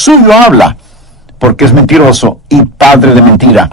suyo habla, porque es mentiroso y padre de mentira.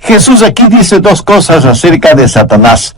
Jesús aquí dice dos cosas acerca de Satanás: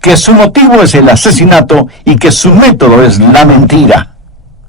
que su motivo es el asesinato y que su método es la mentira.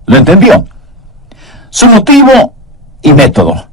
¿Lo entendió? Su motivo y método.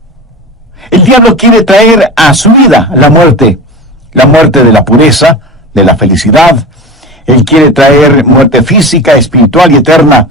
El diablo quiere traer a su vida la muerte de la pureza, de la felicidad. Él quiere traer muerte física, espiritual y eterna.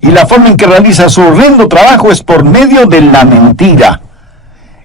Y la forma en que realiza su horrendo trabajo es por medio de la mentira.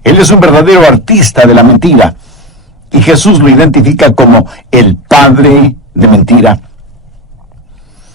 Él es un verdadero artista de la mentira. Y Jesús lo identifica como el padre de mentira.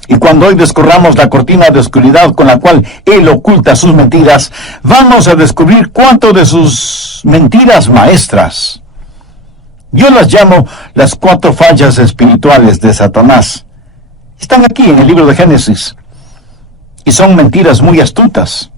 Y cuando hoy descorramos la cortina de oscuridad con la cual Él oculta sus mentiras, vamos a descubrir cuánto de sus mentiras maestras. Yo las llamo las 4 fallas espirituales de Satanás. Están aquí en el libro de Génesis. Y son mentiras muy astutas.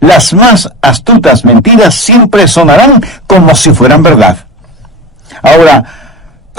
Las más astutas mentiras siempre sonarán como si fueran verdad. Ahora,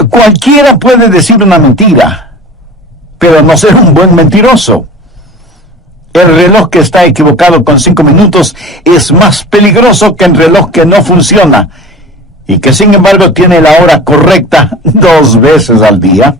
cualquiera puede decir una mentira, pero no ser un buen mentiroso. El reloj que está equivocado con 5 minutos es más peligroso que el reloj que no funciona y que sin embargo tiene la hora correcta 2 veces al día.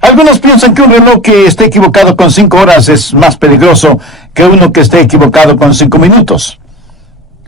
Algunos piensan que un reloj que esté equivocado con 5 horas es más peligroso que uno que esté equivocado con 5 minutos.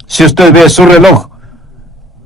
Si usted ve su reloj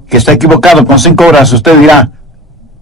que está equivocado con 5 horas, usted dirá: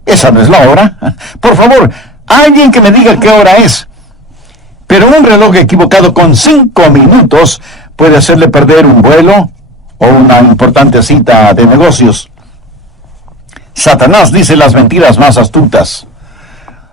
esa no es la hora. Por favor, alguien que me diga qué hora es. Pero un reloj equivocado con 5 minutos puede hacerle perder un vuelo o una importante cita de negocios. Satanás dice las mentiras más astutas.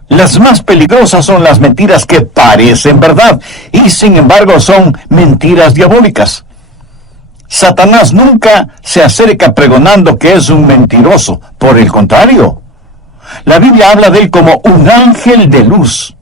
Las más peligrosas son las mentiras que parecen verdad y sin embargo son mentiras diabólicas. Satanás nunca se acerca pregonando que es un mentiroso. Por el contrario, la Biblia habla de él como un ángel de luz.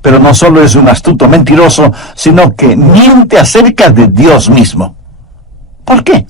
Pero no solo es un astuto mentiroso, sino que miente acerca de Dios mismo. ¿Por qué?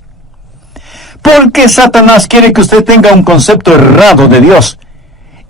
Porque Satanás quiere que usted tenga un concepto errado de Dios.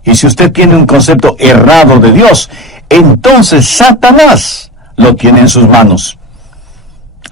Y si usted tiene un concepto errado de Dios, entonces Satanás lo tiene en sus manos.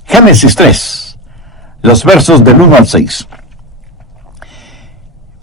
Génesis 3, los versos del 1 al 6.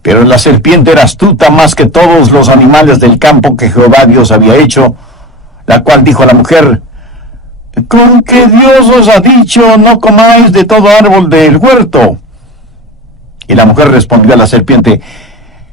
Pero la serpiente era astuta más que todos los animales del campo que Jehová Dios había hecho, la cual dijo a la mujer: ¿con qué Dios os ha dicho, no comáis de todo árbol del huerto? Y la mujer respondió a la serpiente: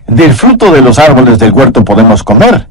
del fruto de los árboles del huerto podemos comer,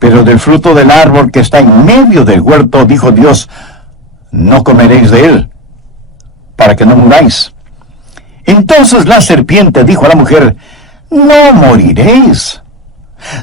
pero del fruto del árbol que está en medio del huerto, dijo Dios, no comeréis de él, para que no muráis. Entonces la serpiente dijo a la mujer: no moriréis,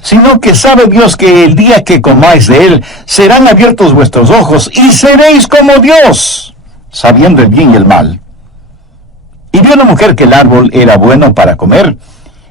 sino que sabe Dios que el día que comáis de él, serán abiertos vuestros ojos, y seréis como Dios, sabiendo el bien y el mal. Y vio la mujer que el árbol era bueno para comer,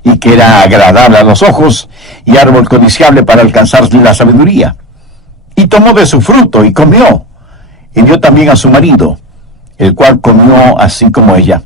y que era agradable a los ojos, y árbol codiciable para alcanzar la sabiduría. Y tomó de su fruto, y comió, y dio también a su marido, el cual comió así como ella.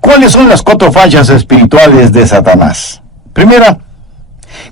¿Cuáles son las 4 fallas espirituales de Satanás? Primera,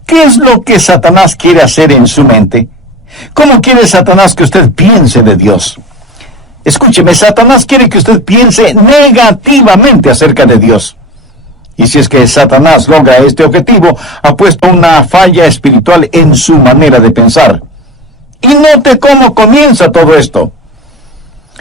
¿qué es lo que Satanás quiere hacer en su mente? ¿Cómo quiere Satanás que usted piense de Dios? Escúcheme, Satanás quiere que usted piense negativamente acerca de Dios. Y si es que Satanás logra este objetivo, ha puesto una falla espiritual en su manera de pensar. Y note cómo comienza todo esto.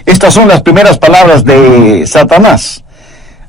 Estas son las primeras palabras de Satanás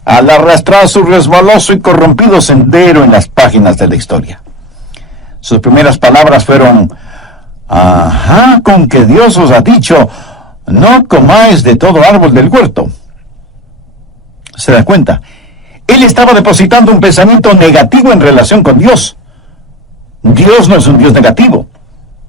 al arrastrar su resbaloso y corrompido sendero en las páginas de la historia. Sus primeras palabras fueron: ajá, con que Dios os ha dicho, no comáis de todo árbol del huerto. ¿Se da cuenta? Él estaba depositando un pensamiento negativo en relación con Dios. Dios no es un Dios negativo.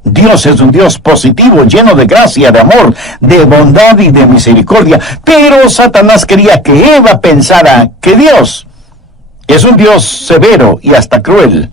Dios es un Dios positivo, lleno de gracia, de amor, de bondad y de misericordia. Pero Satanás quería que Eva pensara que Dios es un Dios severo y hasta cruel.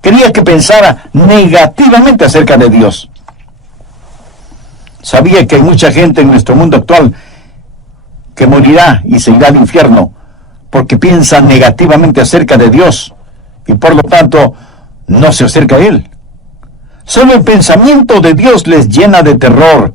Quería que pensara negativamente acerca de Dios. Sabía que hay mucha gente en nuestro mundo actual que morirá y se irá al infierno porque piensa negativamente acerca de Dios y por lo tanto no se acerca a Él. Solo el pensamiento de Dios les llena de terror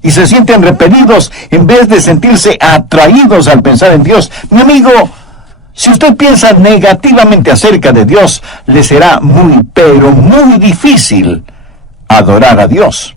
y se sienten repelidos en vez de sentirse atraídos al pensar en Dios. Mi amigo, si usted piensa negativamente acerca de Dios, le será muy, pero muy difícil adorar a Dios.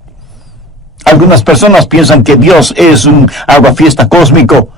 Algunas personas piensan que Dios es un aguafiesta cósmico,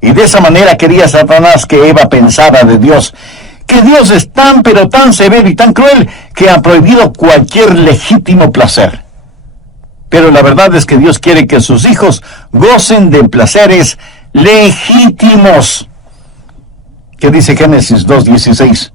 y de esa manera quería Satanás que Eva pensara de Dios, que Dios es tan, pero tan severo y tan cruel que ha prohibido cualquier legítimo placer. Pero la verdad es que Dios quiere que sus hijos gocen de placeres legítimos. ¿Qué dice Génesis 2:16?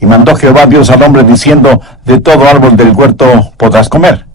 Y mandó Jehová Dios al hombre diciendo, de todo árbol del huerto podrás comer.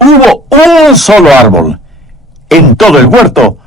Hubo un solo árbol en todo el huerto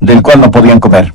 del cual no podían comer.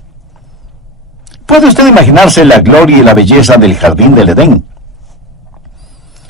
¿Puede usted imaginarse la gloria y la belleza del jardín del Edén?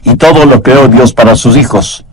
Y todo lo creó Dios para sus hijos.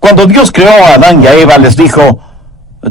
Cuando Dios creó a Adán y a Eva, les dijo,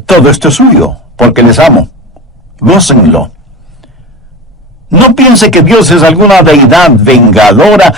todo esto es suyo, porque les amo. Gócenlo. No piense que Dios es alguna deidad vengadora,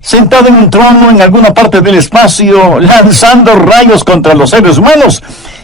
sentado en un trono en alguna parte del espacio, lanzando rayos contra los seres humanos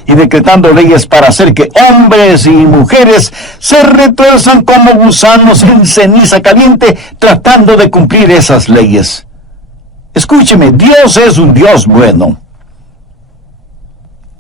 y decretando leyes para hacer que hombres y mujeres se retuerzan como gusanos en ceniza caliente, tratando de cumplir esas leyes. Escúcheme, Dios es un Dios bueno.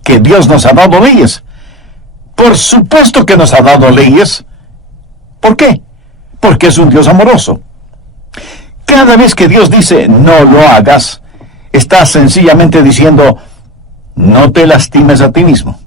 ¿Que Dios nos ha dado leyes? Por supuesto que nos ha dado leyes. ¿Por qué? Porque es un Dios amoroso. Cada vez que Dios dice, no lo hagas, está sencillamente diciendo, no te lastimes a ti mismo.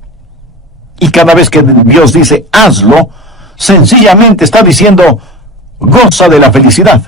Y cada vez que Dios dice, hazlo, sencillamente está diciendo, goza de la felicidad.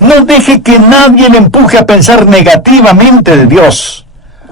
No deje que nadie le empuje a pensar negativamente de Dios.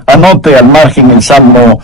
Anote al margen el Salmo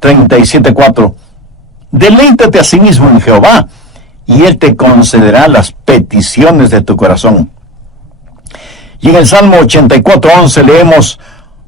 37:4. Deleítate a sí mismo en Jehová, y Él te concederá las peticiones de tu corazón. Y en el Salmo 84:11 leemos,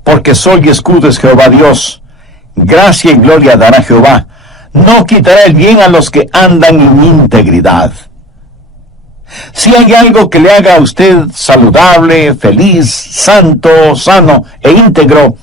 porque sol y escudo es Jehová Dios, gracia y gloria dará Jehová, no quitará el bien a los que andan en integridad. Si hay algo que le haga a usted saludable, feliz, santo, sano e íntegro,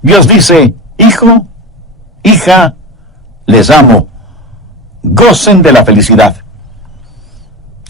Dios dice, hijo, hija, les amo, gocen de la felicidad.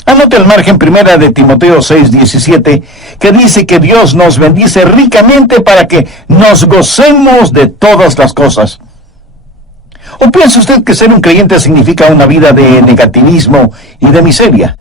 Anote al margen primera de Timoteo 6:17, que dice que Dios nos bendice ricamente para que nos gocemos de todas las cosas. ¿O piensa usted que ser un creyente significa una vida de negativismo y de miseria?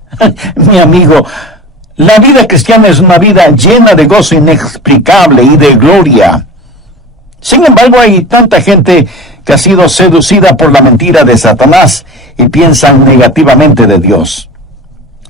Mi amigo, la vida cristiana es una vida llena de gozo inexplicable y de gloria. Sin embargo, hay tanta gente que ha sido seducida por la mentira de Satanás y piensan negativamente de Dios.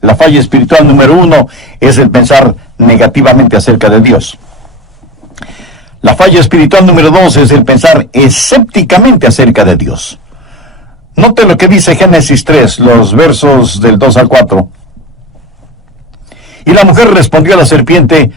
La falla espiritual número 1 es el pensar negativamente acerca de Dios. La falla espiritual número 2 es el pensar escépticamente acerca de Dios. Note lo que dice Génesis 3, los versos del 2 al 4. Y la mujer respondió a la serpiente,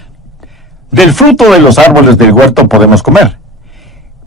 del fruto de los árboles del huerto podemos comer,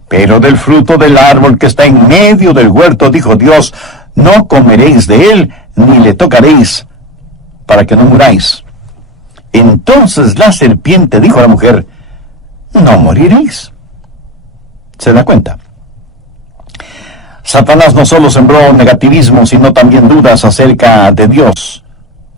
pero del fruto del árbol que está en medio del huerto, dijo Dios, no comeréis de él, ni le tocaréis, para que no muráis. Entonces la serpiente dijo a la mujer, no moriréis. ¿Se da cuenta? Satanás no solo sembró negativismo, sino también dudas acerca de Dios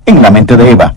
en la mente de Eva.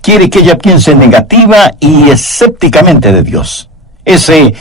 Quiere que ella piense negativa y escépticamente de Dios. Ese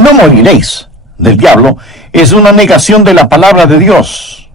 no moriréis del diablo es una negación de la palabra de Dios.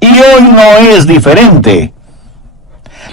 Y hoy no es diferente.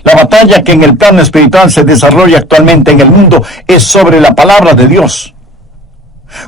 La batalla que en el plano espiritual se desarrolla actualmente en el mundo es sobre la palabra de Dios.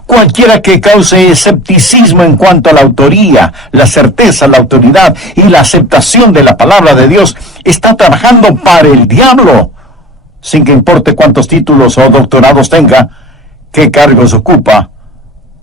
Cualquiera que cause escepticismo en cuanto a la autoría, la certeza, la autoridad y la aceptación de la palabra de Dios está trabajando para el diablo, sin que importe cuántos títulos o doctorados tenga, qué cargos ocupa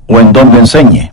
o en dónde enseñe.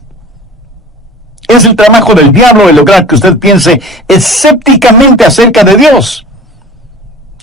Es el trabajo del diablo el lograr que usted piense escépticamente acerca de Dios.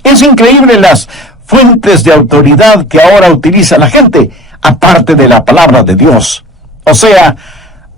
Es increíble las fuentes de autoridad que ahora utiliza la gente, aparte de la palabra de Dios. O sea,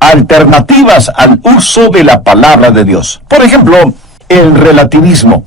alternativas al uso de la palabra de Dios. Por ejemplo, el relativismo,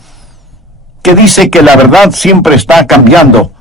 que dice que la verdad siempre está cambiando.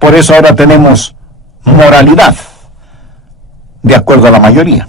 Por eso ahora tenemos moralidad, de acuerdo a la mayoría.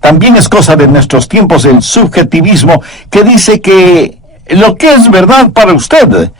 También es cosa de nuestros tiempos el subjetivismo que dice que lo que es verdad para usted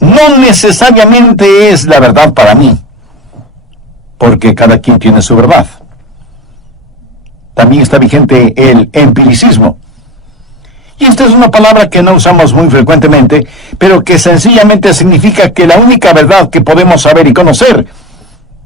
no necesariamente es la verdad para mí, porque cada quien tiene su verdad. También está vigente el empiricismo. Y esta es una palabra que no usamos muy frecuentemente, pero que sencillamente significa que la única verdad que podemos saber y conocer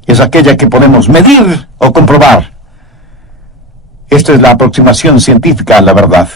es aquella que podemos medir o comprobar. Esta es la aproximación científica a la verdad.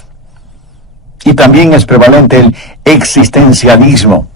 Y también es prevalente el existencialismo.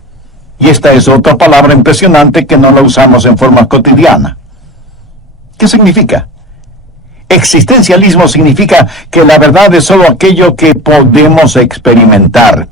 Y esta es otra palabra impresionante que no la usamos en forma cotidiana. ¿Qué significa? Existencialismo significa que la verdad es solo aquello que podemos experimentar,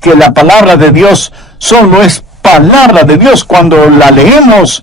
que la palabra de Dios solo es palabra de Dios cuando la leemos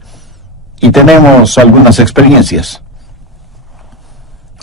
y tenemos algunas experiencias.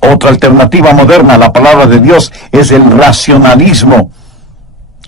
Otra alternativa moderna a la palabra de Dios es el racionalismo,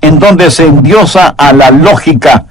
en donde se endiosa a la lógica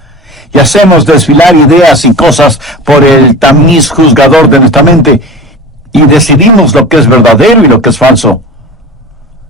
y hacemos desfilar ideas y cosas por el tamiz juzgador de nuestra mente, y decidimos lo que es verdadero y lo que es falso.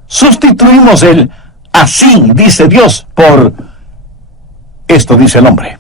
Sustituimos el así dice Dios por esto dice el hombre.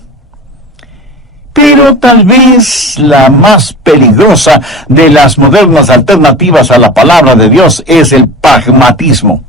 Pero tal vez la más peligrosa de las modernas alternativas a la palabra de Dios es el pragmatismo.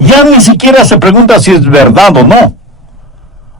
Ya ni siquiera se pregunta si es verdad o no.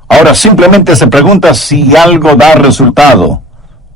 Ahora simplemente se pregunta si algo da resultado,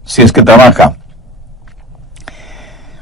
si es que trabaja.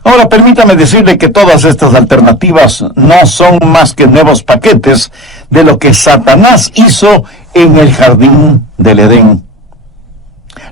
Ahora permítame decirle que todas estas alternativas no son más que nuevos paquetes de lo que Satanás hizo en el jardín del Edén.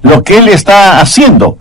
Lo que él está haciendo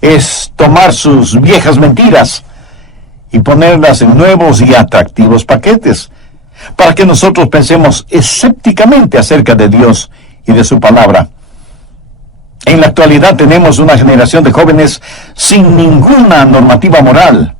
es tomar sus viejas mentiras y ponerlas en nuevos y atractivos paquetes, para que nosotros pensemos escépticamente acerca de Dios y de su palabra. En la actualidad tenemos una generación de jóvenes sin ninguna normativa moral,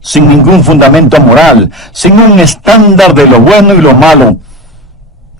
sin ningún fundamento moral, sin un estándar de lo bueno y lo malo.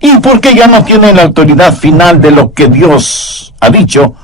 Y porque ya no tienen la autoridad final de lo que Dios ha dicho,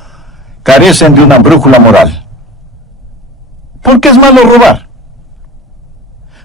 carecen de una brújula moral. ¿Por qué es malo robar?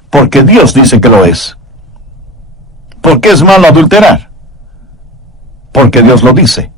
Porque Dios dice que lo es. ¿Por qué es malo adulterar? Porque Dios lo dice.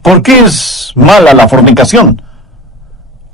¿Por qué es mala la fornicación?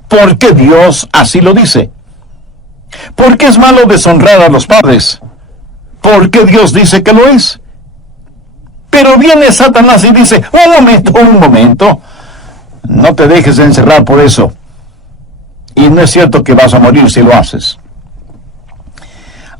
Porque Dios así lo dice. ¿Por qué es malo deshonrar a los padres? Porque Dios dice que lo es. Pero viene Satanás y dice, un momento, no te dejes encerrar por eso. Y no es cierto que vas a morir si lo haces.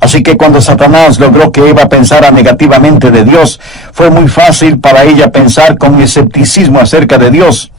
Así que cuando Satanás logró que Eva pensara negativamente de Dios, fue muy fácil para ella pensar con escepticismo acerca de Dios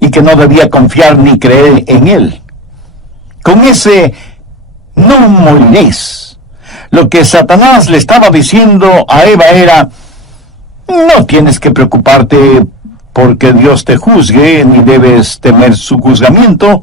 y que no debía confiar ni creer en Él. Con ese no moriréis, lo que Satanás le estaba diciendo a Eva era, no tienes que preocuparte porque Dios te juzgue, ni debes temer su juzgamiento,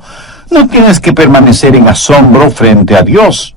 no tienes que permanecer en asombro frente a Dios.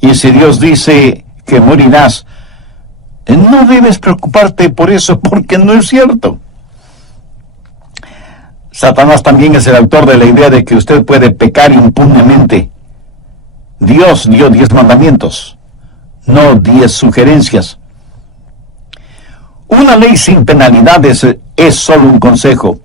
Y si Dios dice que morirás, no debes preocuparte por eso, porque no es cierto. Satanás también es el autor de la idea de que usted puede pecar impunemente. Dios dio 10 mandamientos, no 10 sugerencias. Una ley sin penalidades es solo un consejo.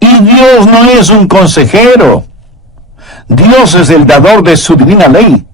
Y Dios no es un consejero. Dios es el dador de su divina ley.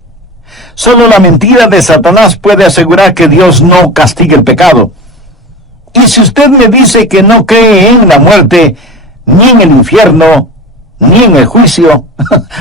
Solo la mentira de Satanás puede asegurar que Dios no castigue el pecado. Y si usted me dice que no cree en la muerte, ni en el infierno, ni en el juicio,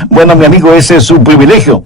bueno, mi amigo, ese es su privilegio.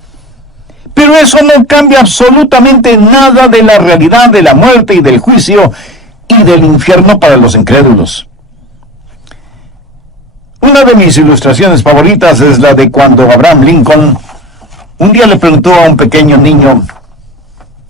Pero eso no cambia absolutamente nada de la realidad de la muerte y del juicio y del infierno para los incrédulos. Una de mis ilustraciones favoritas es la de cuando Abraham Lincoln un día le preguntó a un pequeño niño,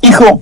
hijo,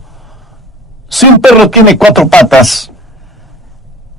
si un perro tiene 4 patas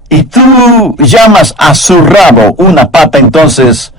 y tú llamas a su rabo una pata, entonces,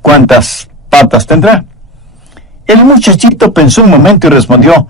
¿cuántas patas tendrá? El muchachito pensó un momento y respondió,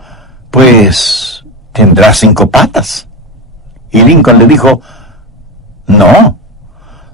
pues tendrá 5 patas. Y Lincoln le dijo, no,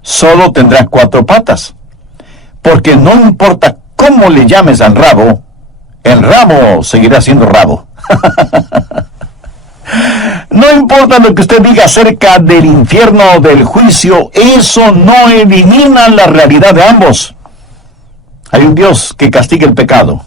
solo tendrá 4 patas. Porque no importa cómo le llames al rabo, el rabo seguirá siendo rabo. No importa lo que usted diga acerca del infierno o del juicio, eso no elimina la realidad de ambos. Hay un Dios que castiga el pecado.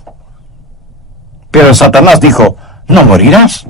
Pero Satanás dijo, no morirás.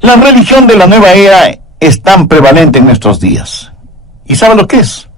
La religión de la nueva era es tan prevalente en nuestros días. ¿Y sabe lo que es?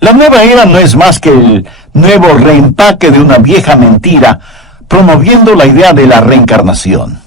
La nueva era no es más que el nuevo reempaque de una vieja mentira, promoviendo la idea de la reencarnación.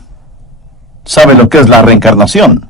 ¿Sabe lo que es la reencarnación?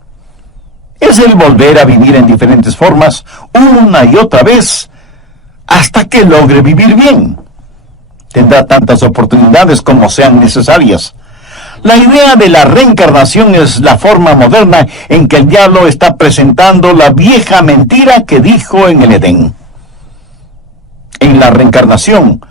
Es el volver a vivir en diferentes formas, una y otra vez, hasta que logre vivir bien. Tendrá tantas oportunidades como sean necesarias. La idea de la reencarnación es la forma moderna en que el diablo está presentando la vieja mentira que dijo en el Edén. En la reencarnación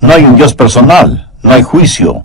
no hay un Dios personal, no hay juicio,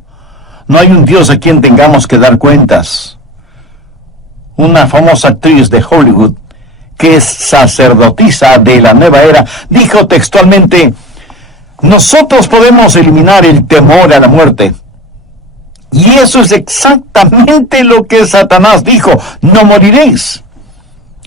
no hay un Dios a quien tengamos que dar cuentas. Una famosa actriz de Hollywood, que es sacerdotisa de la nueva era, dijo textualmente, nosotros podemos eliminar el temor a la muerte. Y eso es exactamente lo que Satanás dijo, no moriréis.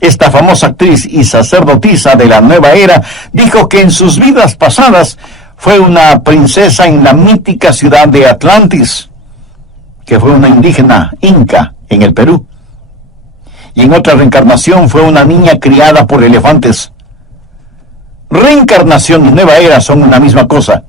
Esta famosa actriz y sacerdotisa de la nueva era dijo que en sus vidas pasadas fue una princesa en la mítica ciudad de Atlantis, que fue una indígena inca en el Perú. Y en otra reencarnación fue una niña criada por elefantes. Reencarnación y nueva era son una misma cosa.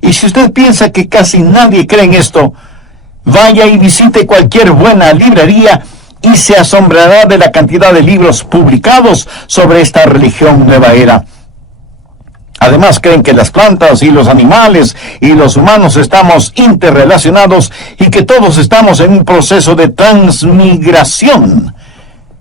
Y si usted piensa que casi nadie cree en esto, vaya y visite cualquier buena librería y se asombrará de la cantidad de libros publicados sobre esta religión nueva era. Además, creen que las plantas y los animales y los humanos estamos interrelacionados y que todos estamos en un proceso de transmigración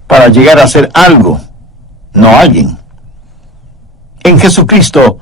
para llegar a ser algo, no alguien. En Jesucristo,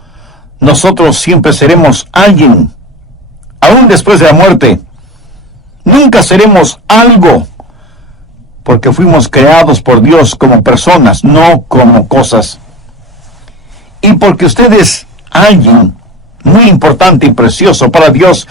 nosotros siempre seremos alguien, aún después de la muerte. Nunca seremos algo, porque fuimos creados por Dios como personas, no como cosas. Y porque usted es alguien muy importante y precioso para Dios,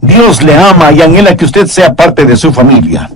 Dios le ama y anhela que usted sea parte de su familia.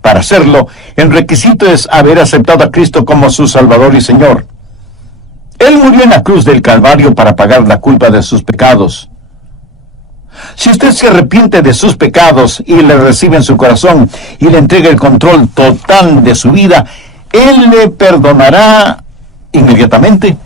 Para hacerlo, el requisito es haber aceptado a Cristo como su Salvador y Señor. Él murió en la cruz del Calvario para pagar la culpa de sus pecados. Si usted se arrepiente de sus pecados y le recibe en su corazón y le entrega el control total de su vida, Él le perdonará inmediatamente,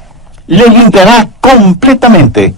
le limpiará completamente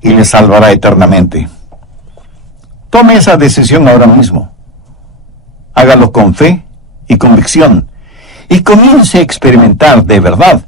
y le salvará eternamente. Tome esa decisión ahora mismo. Hágalo con fe y convicción y comience a experimentar de verdad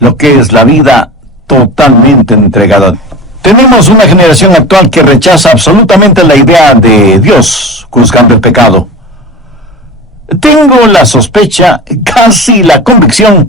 lo que es la vida totalmente entregada. Tenemos una generación actual que rechaza absolutamente la idea de Dios juzgando el pecado. Tengo la sospecha, casi la convicción,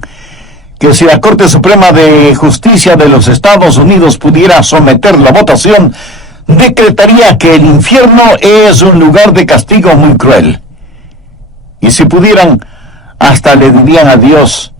que si la Corte Suprema de Justicia de los Estados Unidos pudiera someter la votación, decretaría que el infierno es un lugar de castigo muy cruel. Y si pudieran, hasta le dirían a Dios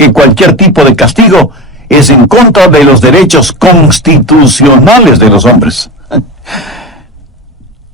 que cualquier tipo de castigo es en contra de los derechos constitucionales de los hombres.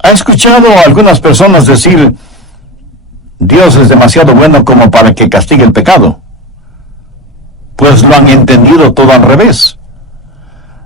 ¿Ha escuchado a algunas personas decir, Dios es demasiado bueno como para que castigue el pecado? Pues lo han entendido todo al revés.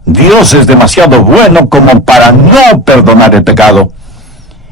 Dios es demasiado bueno como para no perdonar el pecado.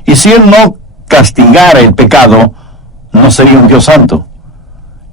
Y si Él no castigara el pecado, no sería un Dios santo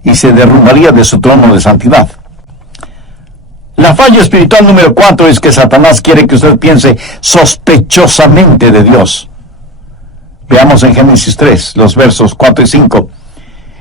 y se derrumbaría de su trono de santidad. La falla espiritual número 4 es que Satanás quiere que usted piense sospechosamente de Dios. Veamos en Génesis 3, los versos 4 y 5.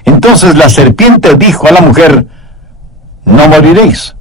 Entonces la serpiente dijo a la mujer, no moriréis.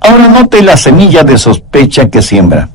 Ahora note la semilla de sospecha que siembra.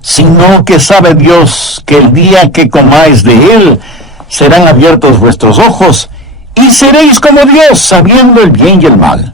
Sino que sabe Dios que el día que comáis de él, serán abiertos vuestros ojos, y seréis como Dios, sabiendo el bien y el mal.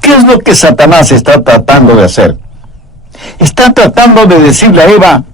¿Qué es lo que Satanás está tratando de hacer? Está tratando de decirle a Eva,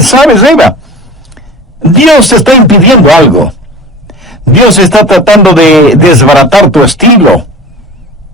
¿sabes, Eva? Dios te está impidiendo algo. Dios está tratando de desbaratar tu estilo.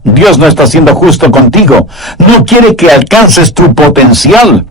Dios no está siendo justo contigo. No quiere que alcances tu potencial.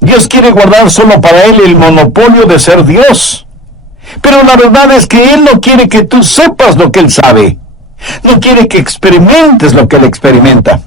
Dios quiere guardar solo para Él el monopolio de ser Dios. Pero la verdad es que Él no quiere que tú sepas lo que Él sabe. No quiere que experimentes lo que Él experimenta.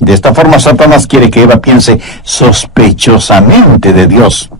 De esta forma, Satanás quiere que Eva piense sospechosamente de Dios.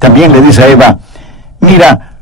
También le dice a Eva, mira,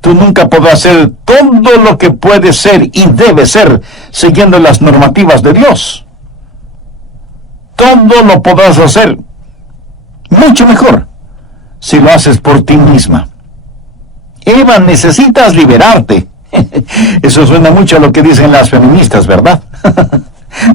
tú nunca podrás hacer todo lo que puedes ser y debes ser siguiendo las normativas de Dios. Todo lo podrás hacer mucho mejor si lo haces por ti misma. Eva, necesitas liberarte. Eso suena mucho a lo que dicen las feministas, ¿verdad?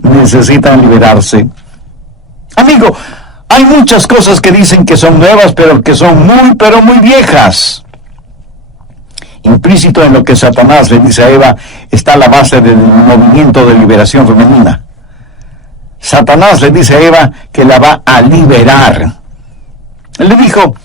Necesitan liberarse. Amigo, hay muchas cosas que dicen que son nuevas, pero que son pero muy viejas. Implícito en lo que Satanás le dice a Eva está la base del movimiento de liberación femenina. Satanás le dice a Eva que la va a liberar. Él le dijo,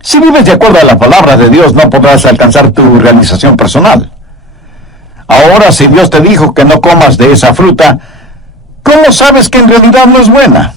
si vives de acuerdo a la palabra de Dios, no podrás alcanzar tu realización personal. Ahora, si Dios te dijo que no comas de esa fruta, ¿cómo sabes que en realidad no es buena?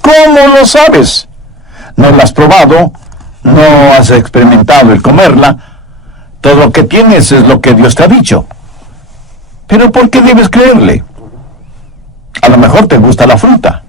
¿Cómo lo sabes? No la has probado, no has experimentado el comerla. Todo lo que tienes es lo que Dios te ha dicho. ¿Pero por qué debes creerle? A lo mejor te gusta la fruta.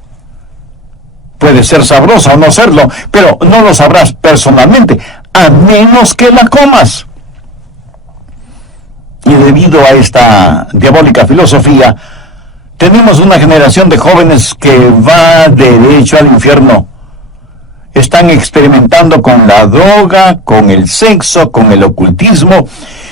Puede ser sabrosa o no serlo, pero no lo sabrás personalmente, a menos que la comas. Y debido a esta diabólica filosofía, tenemos una generación de jóvenes que va derecho al infierno. Están experimentando con la droga, con el sexo, con el ocultismo,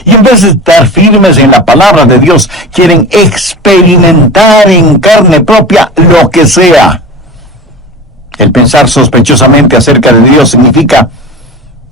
y en vez de estar firmes en la palabra de Dios, quieren experimentar en carne propia lo que sea. El pensar sospechosamente acerca de Dios significa,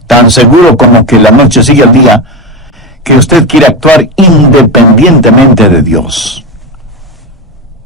tan seguro como que la noche sigue al día, que usted quiere actuar independientemente de Dios.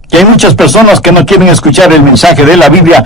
Y hay muchas personas que no quieren escuchar el mensaje de la Biblia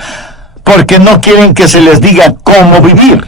porque no quieren que se les diga cómo vivir.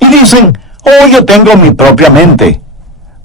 Y dicen, oh, yo tengo mi propia mente.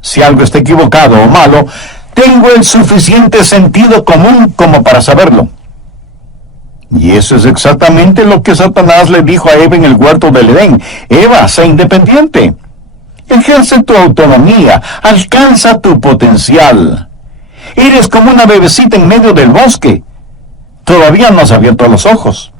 Si algo está equivocado o malo, tengo el suficiente sentido común como para saberlo. Y eso es exactamente lo que Satanás le dijo a Eva en el huerto del Edén. Eva, sé independiente. Ejerce tu autonomía, alcanza tu potencial. Eres como una bebecita en medio del bosque. Todavía no has abierto los ojos.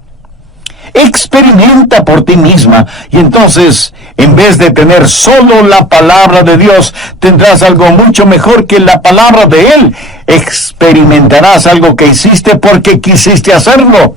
Experimenta por ti misma y entonces, en vez de tener solo la palabra de Dios, tendrás algo mucho mejor que la palabra de Él. Experimentarás algo que hiciste porque quisiste hacerlo.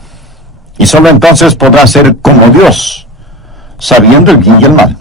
Y solo entonces podrás ser como Dios, sabiendo el bien y el mal.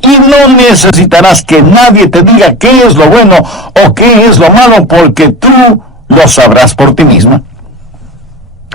Y no necesitarás que nadie te diga qué es lo bueno o qué es lo malo, porque tú lo sabrás por ti misma.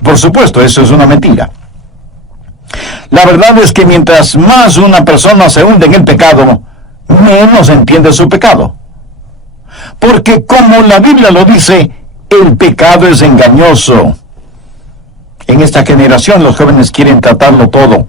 Por supuesto, eso es una mentira. La verdad es que mientras más una persona se hunde en el pecado, menos entiende su pecado. Porque como la Biblia lo dice, el pecado es engañoso. En esta generación los jóvenes quieren tratarlo todo,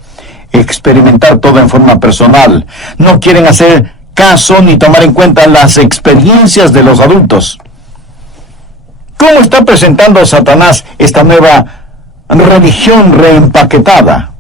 experimentar todo en forma personal. No quieren hacer caso ni tomar en cuenta las experiencias de los adultos. ¿Cómo está presentando Satanás esta nueva religión reempaquetada?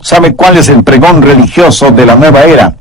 ¿Sabe cuál es el pregón religioso de la nueva era?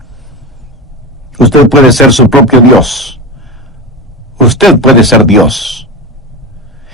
Usted puede ser su propio Dios. Usted puede ser Dios.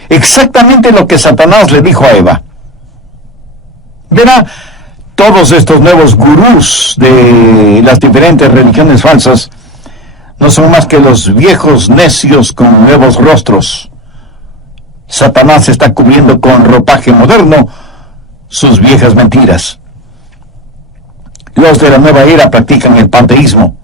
Exactamente lo que Satanás le dijo a Eva. Verá, todos estos nuevos gurús de las diferentes religiones falsas no son más que los viejos necios con nuevos rostros. Satanás está cubriendo con ropaje moderno sus viejas mentiras. Los de la nueva era practican el panteísmo.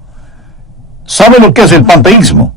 ¿Sabe lo que es el panteísmo?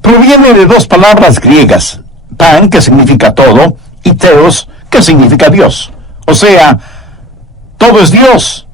Proviene de dos palabras griegas, pan, que significa todo, y theos, que significa Dios. O sea, todo es Dios,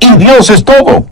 y Dios es todo.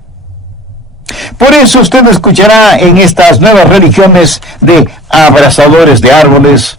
Por eso usted escuchará en estas nuevas religiones de abrazadores de árboles,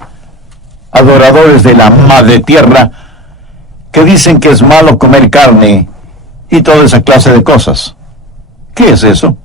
adoradores de la madre tierra, que dicen que es malo comer carne y toda esa clase de cosas. ¿Qué es eso?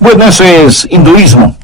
Bueno, eso es hinduismo,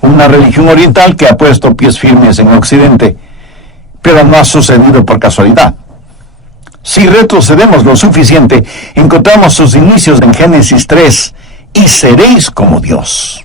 una religión oriental que ha puesto pies firmes en Occidente, pero no ha sucedido por casualidad. Si retrocedemos lo suficiente, encontramos sus inicios en Génesis 3, y seréis como Dios.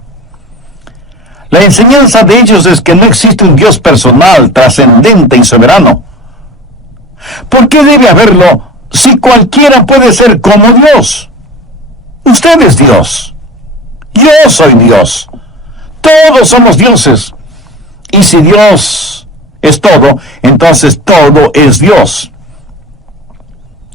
La enseñanza de ellos es que no existe un Dios personal, trascendente y soberano. ¿Por qué debe haberlo si cualquiera puede ser como Dios? Usted es Dios. Yo soy Dios. Todos somos dioses. Y si Dios es todo, entonces todo es Dios.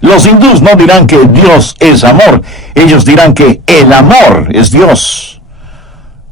Los hindús no dirán que Dios es amor. Ellos dirán que el amor es Dios.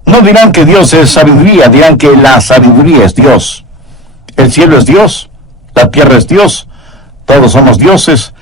No dirán que Dios es sabiduría, dirán que la sabiduría es Dios. El cielo es Dios, la tierra es Dios, todos somos dioses,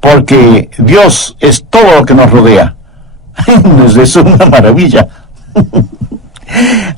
porque Dios es todo lo que nos rodea. Es una maravilla.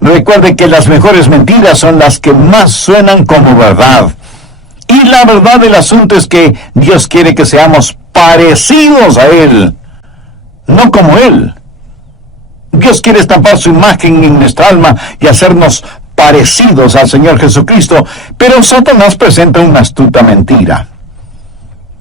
Recuerde que las mejores mentiras son las que más suenan como verdad. Y la verdad del asunto es que Dios quiere que seamos parecidos a Él, no como Él. Dios quiere estampar su imagen en nuestra alma y hacernos parecidos al Señor Jesucristo, pero Satanás presenta una astuta mentira.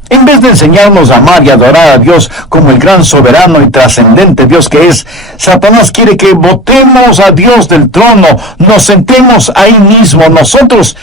En vez de enseñarnos a amar y adorar a Dios como el gran soberano y trascendente Dios que es, Satanás quiere que botemos a Dios del trono, nos sentemos ahí mismo, nosotros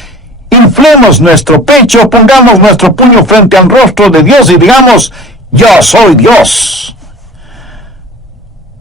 inflemos nuestro pecho, pongamos nuestro puño frente al rostro de Dios y digamos, yo soy Dios.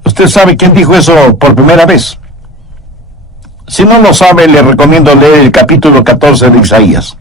¿Usted sabe quién dijo eso por primera vez? Si no lo sabe, le recomiendo leer el capítulo 14 de Isaías.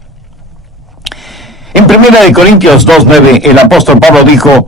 En 1 Corintios 2:9, el apóstol Pablo dijo,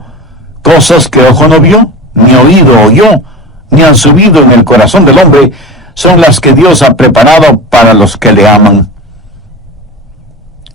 cosas que ojo no vio, ni oído oyó, ni han subido en el corazón del hombre, son las que Dios ha preparado para los que le aman.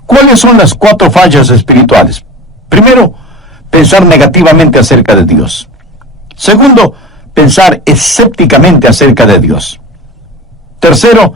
¿Cuáles son las 4 fallas espirituales? Primero, pensar negativamente acerca de Dios. Segundo, pensar escépticamente acerca de Dios. Tercero,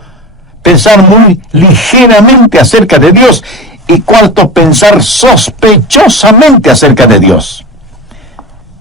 pensar muy ligeramente acerca de Dios. Y cuarto, pensar sospechosamente acerca de Dios.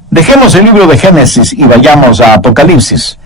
Dejemos el libro de Génesis y vayamos a Apocalipsis.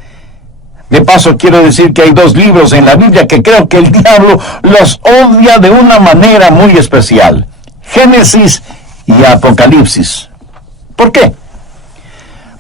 De paso, quiero decir que hay 2 libros en la Biblia que creo que el diablo los odia de una manera muy especial. Génesis y Apocalipsis. ¿Por qué?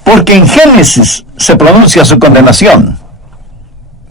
Porque en Génesis se pronuncia su condenación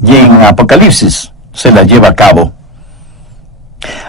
y en Apocalipsis se la lleva a cabo.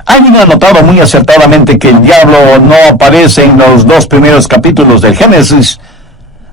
Alguien ha notado muy acertadamente que el diablo no aparece en los 2 primeros capítulos del Génesis,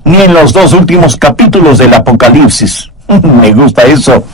ni en los 2 últimos capítulos del Apocalipsis. Me gusta eso.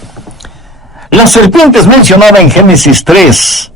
La serpiente es mencionada en Génesis 3,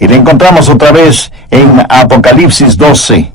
y la encontramos otra vez en Apocalipsis 12.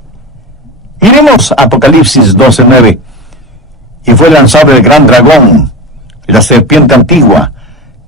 Miremos Apocalipsis 12:9. Y fue lanzado el gran dragón, la serpiente antigua,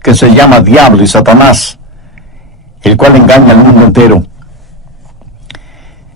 que se llama Diablo y Satanás, el cual engaña al mundo entero.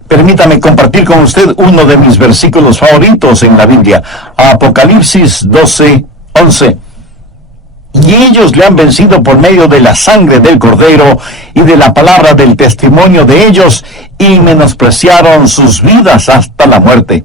Permítame compartir con usted uno de mis versículos favoritos en la Biblia, Apocalipsis 12:11. Y ellos le han vencido por medio de la sangre del Cordero y de la palabra del testimonio de ellos, y menospreciaron sus vidas hasta la muerte.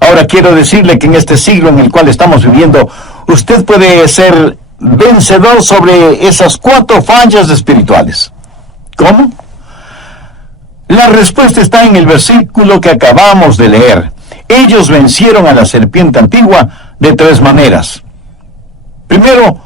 Ahora quiero decirle que en este siglo en el cual estamos viviendo, usted puede ser vencedor sobre esas 4 fallas espirituales. ¿Cómo? La respuesta está en el versículo que acabamos de leer. Ellos vencieron a la serpiente antigua de 3 maneras. Primero,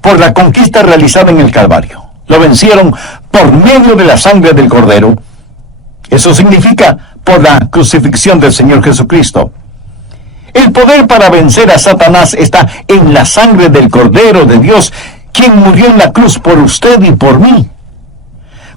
por la conquista realizada en el Calvario. Lo vencieron por medio de la sangre del Cordero. Eso significa por la crucifixión del Señor Jesucristo. El poder para vencer a Satanás está en la sangre del Cordero de Dios, quien murió en la cruz por usted y por mí.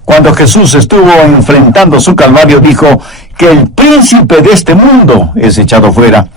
Cuando Jesús estuvo enfrentando su Calvario, dijo que el príncipe de este mundo es echado fuera.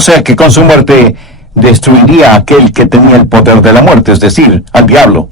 sea que con su muerte destruiría a aquel que tenía el poder de la muerte, es decir, al diablo.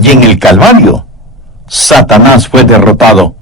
Y en el Calvario, Satanás fue derrotado.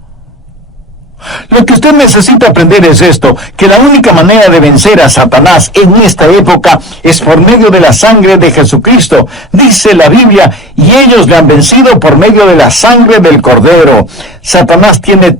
Lo que usted necesita aprender es esto, que la única manera de vencer a Satanás en esta época es por medio de la sangre de Jesucristo. Dice la Biblia, y ellos le han vencido por medio de la sangre del Cordero. Satanás tiene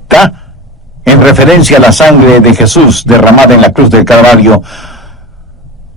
en referencia a la sangre de Jesús derramada en la cruz del Calvario.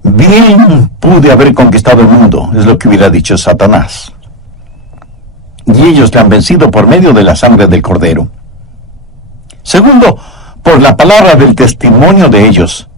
Bien pude haber conquistado el mundo, es lo que hubiera dicho Satanás. Y ellos le han vencido por medio de la sangre del Cordero. Segundo, por la palabra del testimonio de ellos.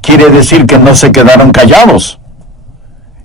Quiere decir que no se quedaron callados.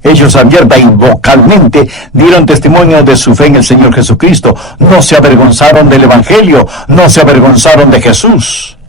Ellos abierta y vocalmente dieron testimonio de su fe en el Señor Jesucristo. No se avergonzaron del Evangelio, no se avergonzaron de Jesús.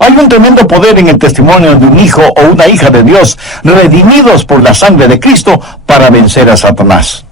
Hay un tremendo poder en el testimonio de un hijo o una hija de Dios, redimidos por la sangre de Cristo para vencer a Satanás.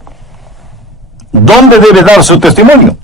¿Dónde debe dar su testimonio?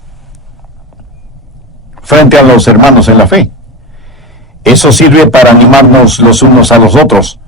Frente a los hermanos en la fe. Eso sirve para animarnos los unos a los otros.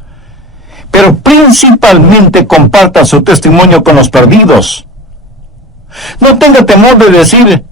Pero principalmente comparta su testimonio con los perdidos. No tenga temor de decir,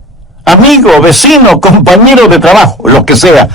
amigo, vecino, compañero de trabajo, lo que sea.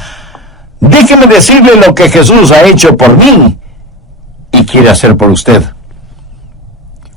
Déjeme decirle lo que Jesús ha hecho por mí y quiere hacer por usted.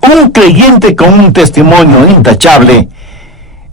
Un creyente con un testimonio intachable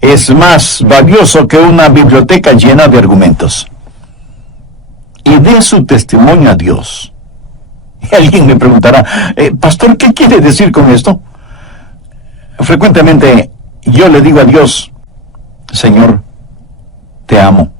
es más valioso que una biblioteca llena de argumentos. Y dé su testimonio a Dios. Y alguien me preguntará, pastor, ¿qué quiere decir con esto? Frecuentemente yo le digo a Dios, Señor, te amo,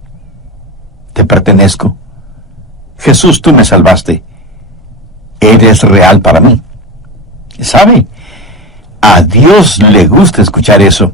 te pertenezco. Jesús, tú me salvaste. Eres real para mí. ¿Sabe? A Dios le gusta escuchar eso.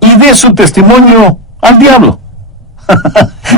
Y dé su testimonio al diablo.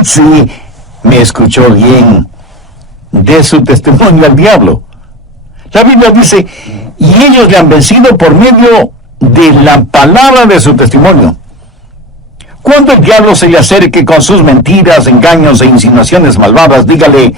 Sí, me escuchó bien. Dé su testimonio al diablo. La Biblia dice, y ellos le han vencido por medio de la palabra de su testimonio. Cuando el diablo se le acerque con sus mentiras, engaños e insinuaciones malvadas, dígale,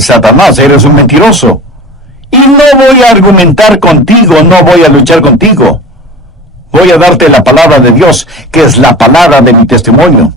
Satanás, eres un mentiroso. Y no voy a argumentar contigo, no voy a luchar contigo. Voy a darte la palabra de Dios, que es la palabra de mi testimonio.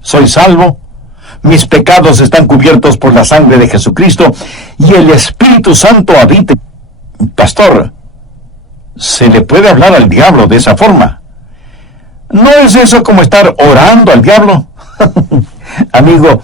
Soy salvo, mis pecados están cubiertos por la sangre de Jesucristo, y el Espíritu Santo habita. Pastor, ¿se le puede hablar al diablo de esa forma? ¿No es eso como estar orando al diablo? Amigo,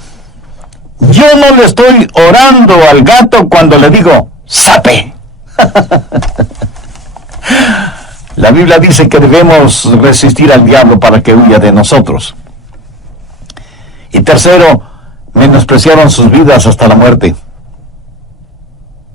yo no le estoy orando al gato cuando le digo, ¡sape! La Biblia dice que debemos resistir al diablo para que huya de nosotros. Y tercero, menospreciaron sus vidas hasta la muerte.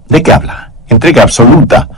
¿De qué habla? Entrega absoluta,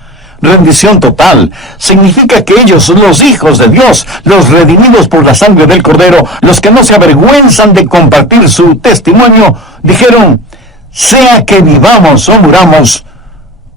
rendición total. Significa que ellos, los hijos de Dios, los redimidos por la sangre del Cordero, los que no se avergüenzan de compartir su testimonio, dijeron, sea que vivamos o muramos,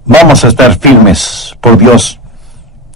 vamos a estar firmes por Dios.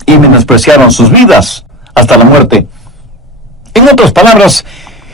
Y menospreciaron sus vidas hasta la muerte. En otras palabras,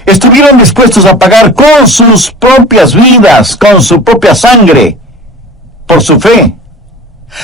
estuvieron dispuestos a pagar con sus propias vidas, con su propia sangre, por su fe.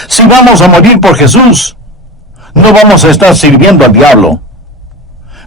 Si vamos a morir por Jesús, no vamos a estar sirviendo al diablo.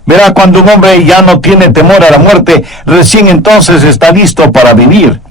Verá, cuando un hombre ya no tiene temor a la muerte, recién entonces está listo para vivir.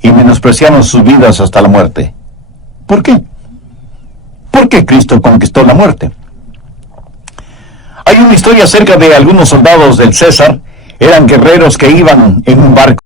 Y menospreciaron sus vidas hasta la muerte. ¿Por qué? Porque Cristo conquistó la muerte. Hay una historia acerca de algunos soldados del César. Eran guerreros que iban en un barco.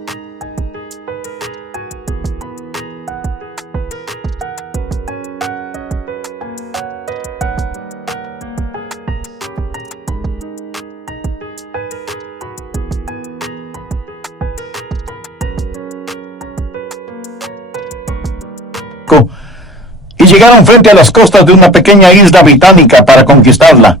y llegaron frente a las costas de una pequeña isla británica para conquistarla.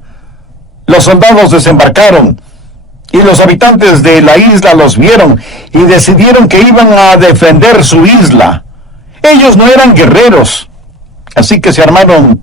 Los soldados desembarcaron, y los habitantes de la isla los vieron y decidieron que iban a defender su isla. Ellos no eran guerreros, así que se armaron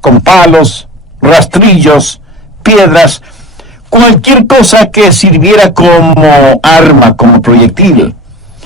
con palos, rastrillos, piedras, cualquier cosa que sirviera como arma, como proyectil.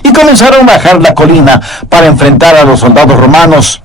Y comenzaron a bajar la colina para enfrentar a los soldados romanos.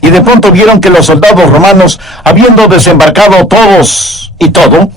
Y de pronto vieron que los soldados romanos, habiendo desembarcado todos y todo,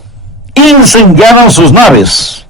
incendiaron sus naves,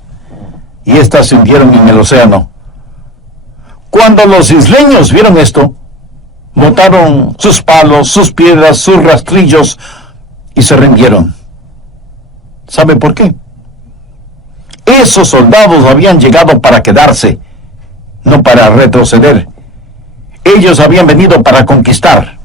y éstas se hundieron en el océano. Cuando los isleños vieron esto, botaron sus palos, sus piedras, sus rastrillos, y se rindieron. ¿Sabe por qué? Esos soldados habían llegado para quedarse, no para retroceder. Ellos habían venido para conquistar,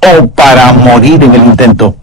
o para morir en el intento.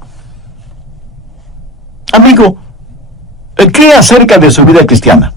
Amigo, ¿qué acerca de su vida cristiana?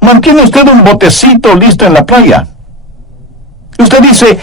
¿Mantiene usted un botecito listo en la playa? Usted dice,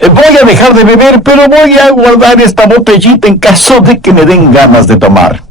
voy a dejar de beber, pero voy a guardar esta botellita en caso de que me den ganas de tomar.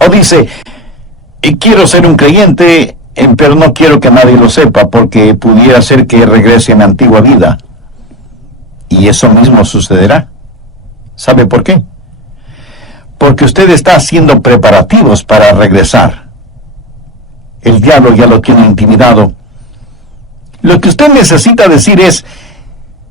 O dice, quiero ser un creyente, pero no quiero que nadie lo sepa, porque pudiera ser que regrese a mi antigua vida. Y eso mismo sucederá. ¿Sabe por qué? Porque usted está haciendo preparativos para regresar. El diablo ya lo tiene intimidado. Lo que usted necesita decir es,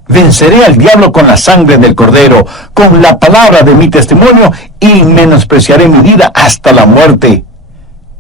venceré al diablo con la sangre del Cordero, con la palabra de mi testimonio, y menospreciaré mi vida hasta la muerte.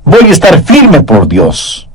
Voy a estar firme por Dios.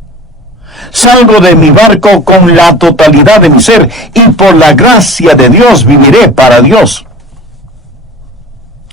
Salgo de mi barco con la totalidad de mi ser, y por la gracia de Dios viviré para Dios.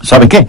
¿Sabe qué?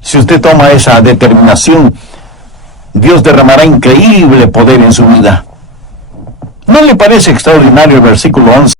Si usted toma esa determinación, Dios derramará increíble poder en su vida. ¿No le parece extraordinario el versículo 11?